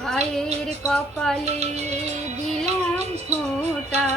ভাইয়ের কপালে দিলাম ফোঁটা,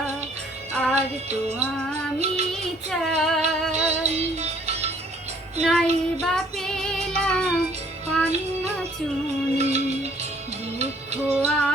আর তো আমি চাই নাই বা পেলাম পান্না চুনি, দুঃখ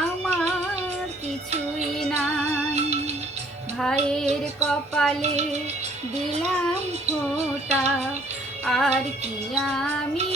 আমার কিছুই নাই। ভাইয়ের কপালে দিলাম ফোঁটা, আর কি আমি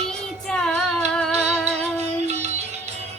চাই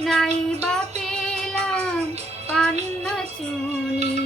নাই বা পেলাম পান্না চুনি,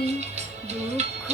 দুঃখ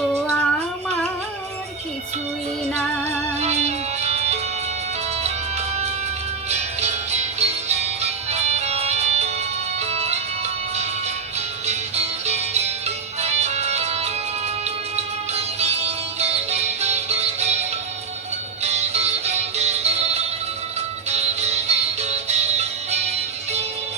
আমার কিছুই নাই।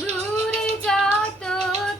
দূরে যত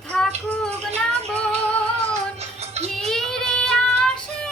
থাকুক না বোন, ফিরে আসে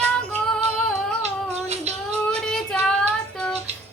লগন। দূরে যত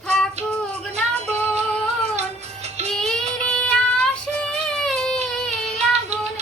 থাকুক না বোন, ফিরে আসে লগন।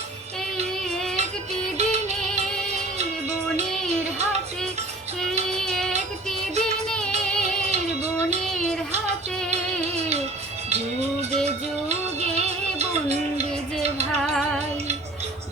এই একটি দিনে বোনের হাতে, এই একটি দিনের বোনের হাতে, যুগে যুগে বন্দি যে ভাই।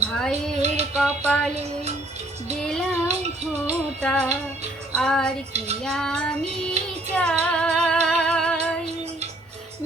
ভাইয়ের কপালে দিলাম ফোঁটা, আর কি আমি চাই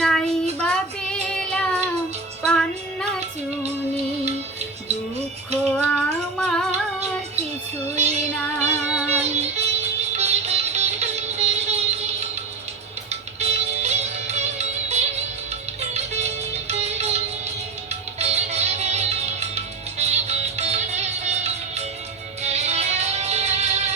নাই বা পেলাম পান্না চুনি, দুঃখ আমার কিছুই নাই।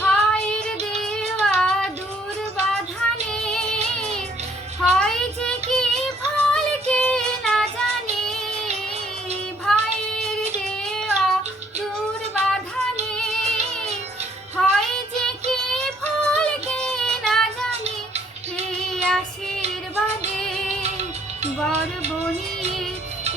ভাইয়ের দেওয়া দূর বাধানে হয় যে কি ফল কে না জানে। ভাইয়ের দেওয়া দূর বাধানে হয় যে কি ফল কে না জানে। এই আশীর্বাদে বরবনি,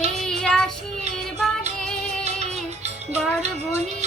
এই আশীর্বাদে বরবনি,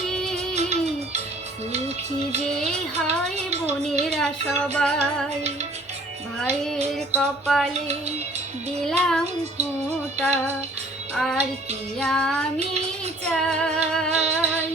সুখী যে হয় বোনেরা সবাই। ভাইয়ের কপালে দিলাম ফোঁটা, আর কি আমি চাই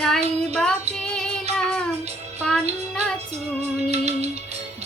নাই বা পেলাম পান্না চুনি,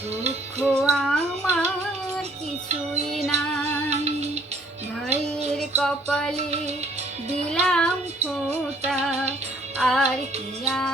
দুঃখ আমার কিছুই নাই। ভাইয়ের কপালে দিলাম ফোঁটা, আর কি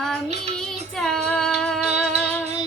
আমি চাই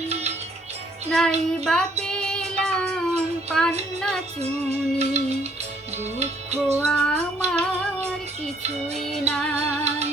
নাই বা পেলাম পান্না চুনি, দুঃখ আমার কিছুই নাই।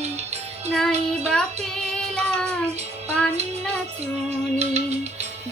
নাই বা পেলাম পান্না চুনি,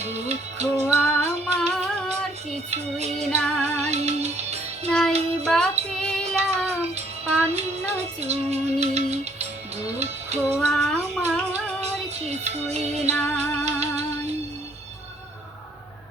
দুঃখ আমার কিছুই নাই। নাই বা পেলাম পান্না চুনি, দুঃখ আমার কিছুই নাই।